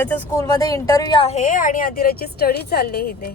त्याच्या स्कूलमध्ये इंटरव्ह्यू आहे आणि आदिराची स्टडी चालली इथे.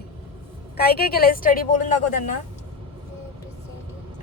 काय काय केलंय स्टडी बोलून दाखव त्यांना.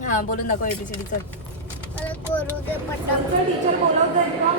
हा बोलून दाखव ABCD. चल करू दे पटकन. टीचर बोलवत आहेत का?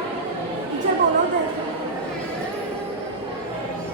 टीचर बोलवत आहेत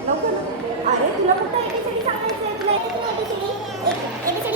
लवकर. अरे तुला फक्त ABCD सांगायचं आहे. तुला ABCD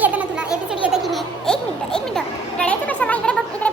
येतं ना तुला? ABCD येतं की नाही? एक मिनिट रडायचं कशाला? इकडे बघ इकडे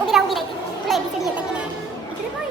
उभी राहू तुला ABCD येतं की नाही? इकडे बघ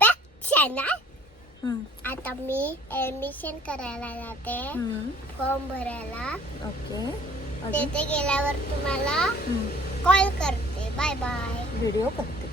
बॅक चॅनल. आता मी ऍडमिशन करायला जाते, फॉर्म भरायला. ओके. तिथे गेल्यावर तुम्हाला कॉल करते. Bye bye. व्हिडिओ करते.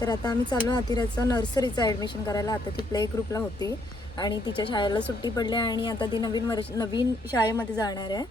तर आता आम्ही चाललो आतिराचं नर्सरीचं ॲडमिशन करायला. आता ती प्ले ग्रुपला होती आणि तिच्या शाळेला सुट्टी पडली आणि आता ती नवीन शाळेमध्ये जाणार आहे.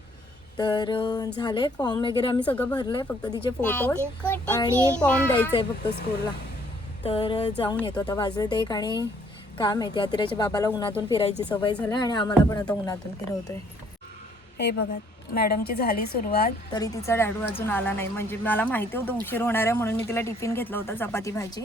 तर झाले फॉर्म वगैरे आम्ही सगळं भरलं आहे. फक्त तिचे फोटो आणि फॉर्म द्यायचं आहे फक्त स्कूलला. तर जाऊन येतो आता. वाजत एक आणि काय माहिती आतिराच्या बाबाला उन्हातून फिरायची सवय झाली आणि आम्हाला पण आता उन्हातून फिरवतोय. हे बघा मॅडमची झाली सुरुवात तरी तिचा डॅडू अजून आला नाही. म्हणजे मला माहिती होतं उशीर होणार आहे म्हणून मी तिला टिफिन घेतला होता चपाती भाजी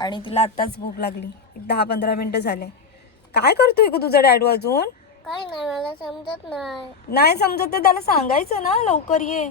आणि तिला आत्ताच भूक लागली. 10-15 मिनटं झाले. काय करतोय का तुझा डॅडू अजून? काय नाही, मला समजत नाही. नाही समजत तर त्याला सांगायचं ना लवकर ये.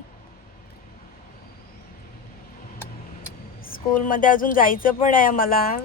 स्कूलमध्ये अजून जायचं पण आहे मला.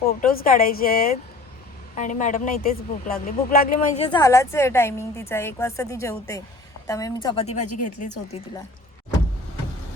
फोटोज काढायचे आहेत आणि मॅडमना इथेच भूक लागली म्हणजे झालाच आहे टायमिंग तिचा. 1 वाजता ती जेवते. त्यामुळे मी चपाती भाजी घेतलीच होती तिला.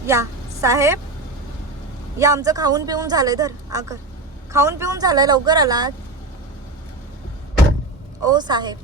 या साहेब या, आमचं खाऊन पिऊन झालंय. तर आकर खाऊन पिऊन झालंय. लवकर आलात ओ साहेब,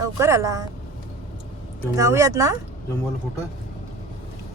लवकर आलात. जाऊयात ना.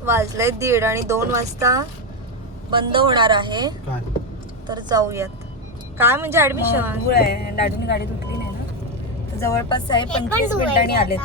वाजले 1:30 आणि 2 वाजता बंद होणार आहे. तर जाऊयात. काय म्हणजे ऍडमिशन आहे. डॅडूने गाडी धुतली नाही ना. तर जवळपास आहे 25 मिनिटांनी आलेत.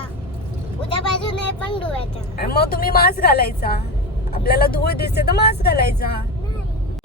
उद्या बाजूने पण धुवायचं. मग तुम्ही मास्क घालायचा. आपल्याला धूळ दिसते तर मास्क घालायचा.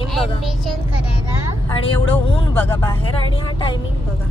ऍडमिशन करायला. आणि एवढं ऊन बघा बाहेर आणि हा टायमिंग बघा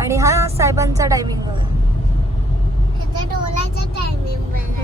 आणि हा साहेबांचा टायमिंग बघा.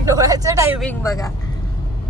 डोळ्याचं टायमिंग बघा.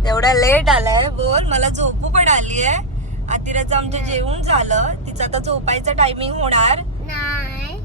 एवढा लेट आलाय. बोल मला झोपू पण आली आहे. आतिराचं आमचं जेवण झालं. तिचं आता झोपायचं टायमिंग होणार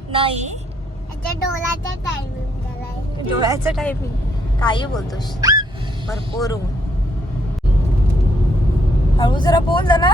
नाही. डोळ्याचं टायमिंग काही बोलतोस. भरपूर ऊन. हळू जरा बोल ना.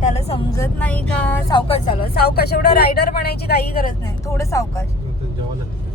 त्याला समजत नाही का. सावकाश झालं. सावकाश. एवढं रायडर बनायची काही गरज नाही. थोडं सावकाश.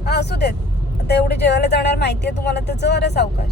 हा असू देत. आता एवढे जेवायला जाणार माहितीये तुम्हाला. त्याचं बरं सावकाश.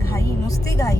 घाई नुसती घाई.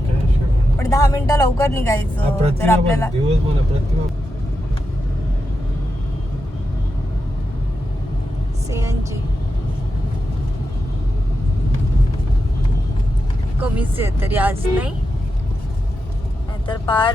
पण 10 मिनिटं लवकर निघायचं तर आपल्याला. CNG कमीच आहे तरी आज नाही. नाहीतर पार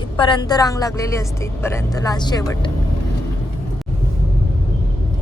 इथपर्यंत रांग लागलेली असते. इथपर्यंत लास्ट शेवट.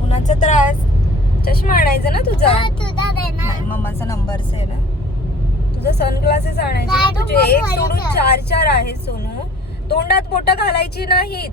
उन्हाचा त्रास. चष्मा आणायचा ना तुझा. नाही मम्माचा नंबरच आहे ना. तुझा सनग्लासेस आणायचे. तुझे 1 सोडून 4 आहेत सोनू. तोंडात पोट घालायची नाहीत.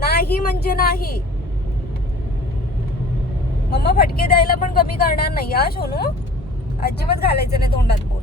नाही म्हणजे नाही. मम्मा फटके द्यायला पण कमी करणार नाही हा सोनू. अजिबात घालायचं नाही तोंडात पोट.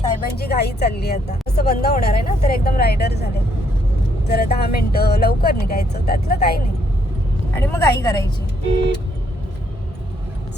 साहेबांची घाई चालली आता. असं बंद होणार आहे ना तर एकदम रायडर झाले. जरा 10 मिनिटं लवकर निघायचं. त्यातलं काही नाही आणि मग घाई करायची.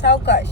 सावकाश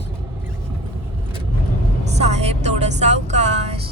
साहेब. थोडं सावकाश.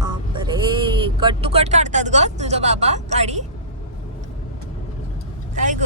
बापरे कट टू कट काढतात ग तुझा बाबा गाडी. काय ग.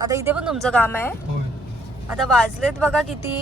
आता इथे पण तुमचं काम आहे. आता वाजलेत बघा किती.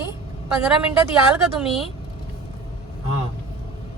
15 मिनिटात याल का तुम्ही.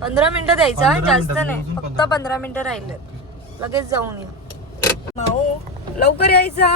15 मिनिटं द्यायचा. जास्त नाही. फक्त 15 मिनिटं राहिले. लगेच जाऊन या. भाऊ लवकर यायचा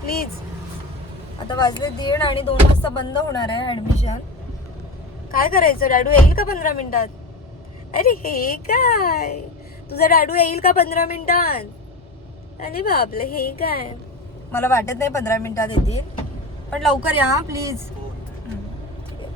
प्लीज. आता वाजले 1:30 आणि 2 वाजता बंद होणार आहे ऍडमिशन. काय करायचं. डॅडू येईल का 15 मिनिटात. अरे हे काय. तुझा डॅडू येईल का 15 मिनिटात. अरे बापले हे काय. मला वाटत नाही 15 मिनिटात येतील पण लवकर या प्लीज.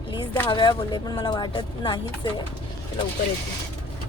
प्लीज 10 वेळा बोलले पण मला वाटत नाहीच आहे लवकर येते.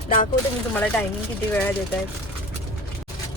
दाखवते मी तुम्हाला टायमिंग किती वेळा देत आहेत.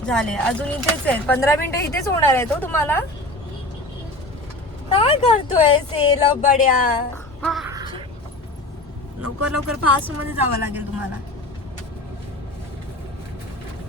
झाले, अजून इथेच आहे. 15 मिनिटं इथेच होणार आहे तो तुम्हाला. काय करतोय से लबड्या? लवकर लवकर फास्ट मध्ये जावं लागेल तुम्हाला.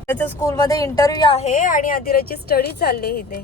त्याच्या स्कूलमध्ये इंटरव्ह्यू आहे आणि आदिराची स्टडी चालली इथे.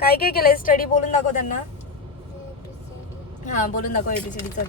काय काय केलंय स्टडी बोलून दाखव त्यांना. हा बोलून दाखव एबीसीडी. चल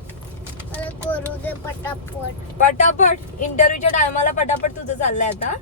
करू दे पटापट. पटापट इंटरव्ह्यूच्या टायमाला पटापट तुझं चाललंय आता.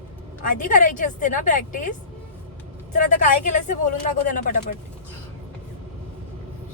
आधी करायची असते ना प्रॅक्टिस. चल आता काय केलंस ते बोलून दाखव त्यांना पटापट.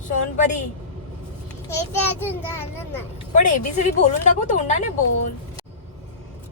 सोनपरी हे ते अजून झालं नाही. पण एबीसीडी बोलून दाखव, तोंडाने बोल.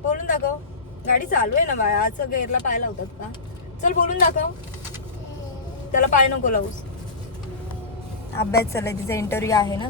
बोलून दाखव. गाडी चालू आहे ना बाळा, आज गेअरला पाय लावतात का? चल बोलून दाखव. त्याला पाय नको लावूस. अभ्यास चाललाय, तिचा इंटरव्ह्यू आहे ना.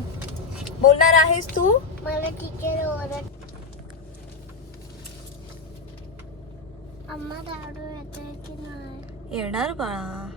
बोलणार आहेस तू? मला टीचर ओरड. अम्मा दारू येते की नाही? येणार बाळा.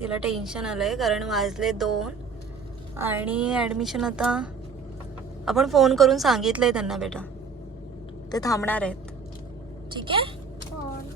तिला टेन्शन आलंय कारण वाजले 2 आणि ऍडमिशन आता आपण फोन करून सांगितलंय त्यांना बेटा. ते थांबणार आहेत. ठीक आहे. कोण?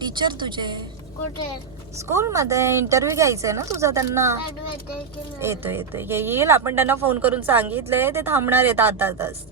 टीचर तुझे कुठे? स्कूलमध्ये इंटरव्ह्यू घ्यायचा आहे ना तुझा त्यांना. दारू येते की नाही? येतोय येईल. आपण त्यांना फोन करून सांगितलंय, ते थांबणार आहेत अर्धा तास.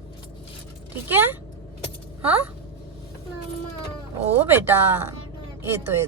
ठीक आहे. हा मम्मा ओ बेटा. येतोय.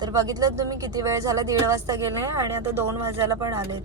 तर बघितलं तुम्ही किती वेळ झाला. 1:30 वाजता गेले आणि आता 2 वाजायला पण आलेत.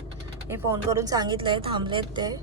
मी फोन करून सांगितलंय, थांबलेत ते.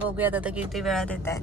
बघूयात आता किती वेळात येत आहेत.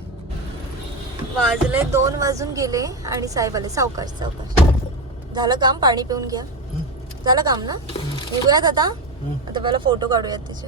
वाजले 2 वाजून गेले आणि साहेब आले. सावकाश. झालं काम? पाणी पिऊन घ्या. झालं काम ना? निघूयात आता. आता पहिला फोटो काढूयात तिचे.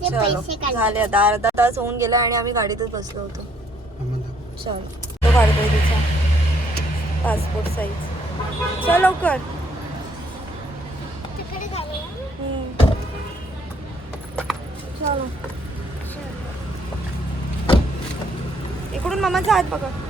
चलो झाले आता. अर्धा तास होऊन गेला आणि आम्ही गाडीतच बसलो होतो. चलो तो काढतोय तिचा पासपोर्ट साईज. चल लवकर. तिकडे झालं. चलो इकडून मामाचा हात पकड.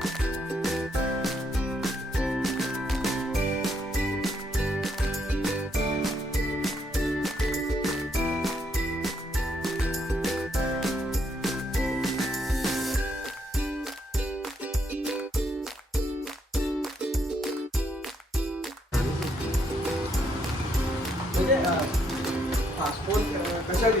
पासपोर्ट कशासाठी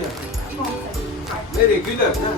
नाही रेग्युलर ना.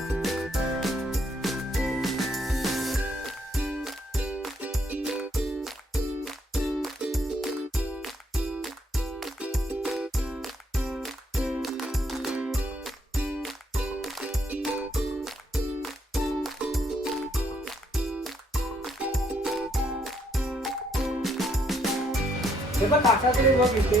हे बघ काकाकडे बघ इथे.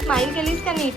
स्माईल केलीस का नीट?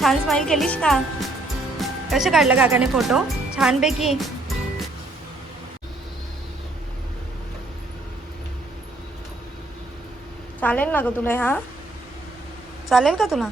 छान स्माईल केलीस का? कसं काढलं काकाने फोटो? छान पैकी. चालेल ना ग तुला? हा चालेल का तुला?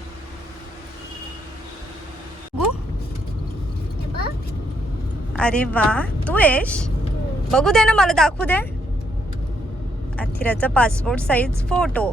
गु हे बघ. अरे वा. तू येश बघू दे ना, मला दाखवू दे. अथिराचा पासपोर्ट साईज फोटो.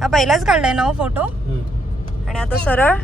हा पहिलाच काढलाय ना फोटो. आणि आता सरळ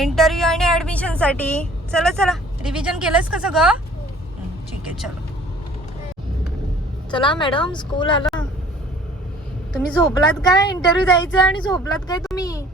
इंटरव्ह्यू आणि ऍडमिशन साठी. चला रिव्हिजन केलंस का सगळं? ठीक आहे चलो. चला मॅडम स्कूल आला. तुम्ही झोपलात काय? इंटरव्ह्यू द्यायचा आणि झोपलात काय तुम्ही?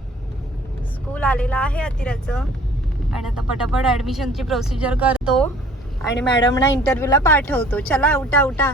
स्कूल आलेला आहे अतिराचं आणि आता पटापट ऍडमिशनची प्रोसिजर करतो आणि मॅडमना इंटरव्ह्यूला पाठवतो. चला उठा. उठा.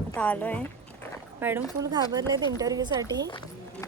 आता आलोय. मॅडम फुल घाबरलेत इंटरव्ह्यूसाठी,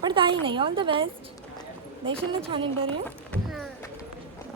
पण काही नाही. All the best. देशील ना छान इंटरव्ह्यू?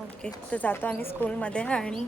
ओके. तर जातो आम्ही स्कूलमध्ये आणि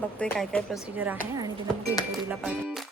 बघतोय काय काय प्रोसिजर आहे आणि तिला मग इंटरव्ह्यूला पाठवतो.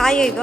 काय आहे ग?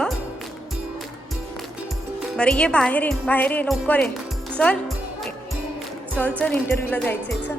बरं ये बाहेर ये लवकर ये. चल चल इंटरव्ह्यूला जायचंय चल.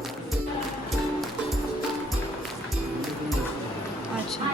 अच्छा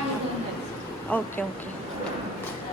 ओके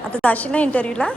आता जाशील ना इंटरव्ह्यूला?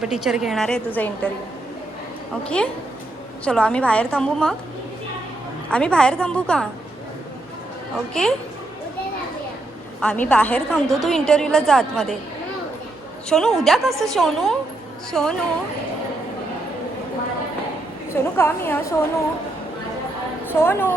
पण टीचर घेणार आहे तुझा इंटरव्ह्यू. ओके चलो आम्ही बाहेर थांबू मग. आम्ही बाहेर थांबू का? ओके आम्ही बाहेर थांबतो. तू इंटरव्ह्यूला जा आतमध्ये. सोनू उद्या कसं? सोनू काम या. सोनू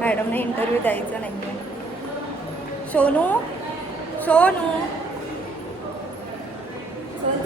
मॅडमने इंटरव्ह्यू द्यायचा नाही आहे. सोनू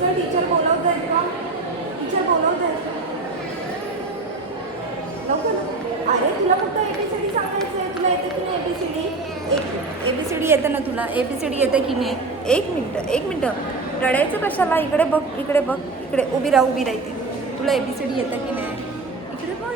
चल टीचर बोलवत आहेत का? टीचर बोलवत आहेत का? लवकर. अरे तुला फक्त ABCD सांगायचं आहे. तुला येते की नाही ABCD? ABCD येतं ना तुला? ABCD येते की नाही? एक मिनटं रडायचं कशाला? इकडे बघ इकडे उभी राहते. तुला ABCD येतं की नाही? इकडे बघ.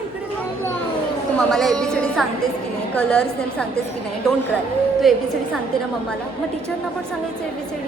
तू मम्माला ABCD सांगतेस की नाही? कलर्स नेम सांगतेस की नाही? Don't cry. तू ABCD सांगते ना मम्माला, मग टीचरना पण सांगायचं ABCD.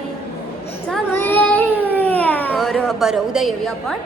बरं उद्या येऊया आपण.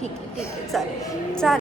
ठीक आहे चालेल.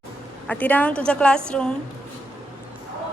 अतिराम तुझा क्लासरूम.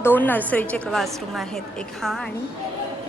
2 नर्सरीचे क्लासरूम आहेत. एक हा आणि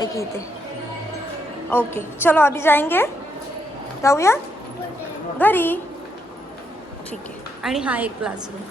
एक इथे. ओके चलो अभी जाएंगे. जाऊया घरी. ठीक आहे. आणि हा एक क्लासरूम.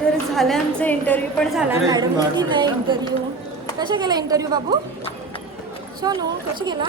तर झालं आमचं इंटरव्ह्यू पण झाला. मॅडम दिला इंटरव्ह्यू. कशा गेला इंटरव्ह्यू बाबू? सोनू कशा गेला?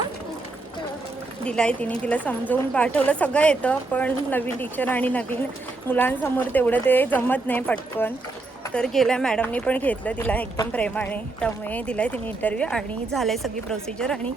दिलाय तिने. तिला समजवून पाठवलं. सगळं येतं पण नवीन टीचर आणि नवीन मुलांसमोर तेवढं ते जमत नाही पटकन. तर गेल्या मॅडमनी पण घेतलं तिला एकदम प्रेमाने. त्यामुळे दिलाय तिने इंटरव्ह्यू आणि झालंय सगळी प्रोसिजर आणि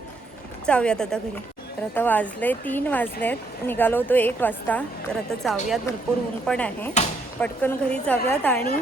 जाऊयात आता घरी. तर आता वाजले 3 वाजलेत. निघालो होतो 1 वाजता. तर आता जाऊयात. भरपूर ऊन पण आहे. पटकन घरी जाऊयात आणि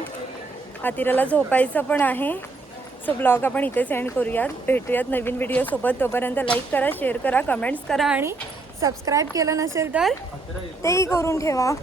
आतिराला झोपायचं पण आहे. सो ब्लॉग आपण इथे सेंड करूयात. भेटूयात नवीन व्हिडिओसोबत. तोपर्यंत लाईक करा, शेअर करा, कमेंट्स करा आणि सबस्क्राईब केलं नसेल तर तेही करून ठेवा.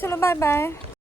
चलो बाय.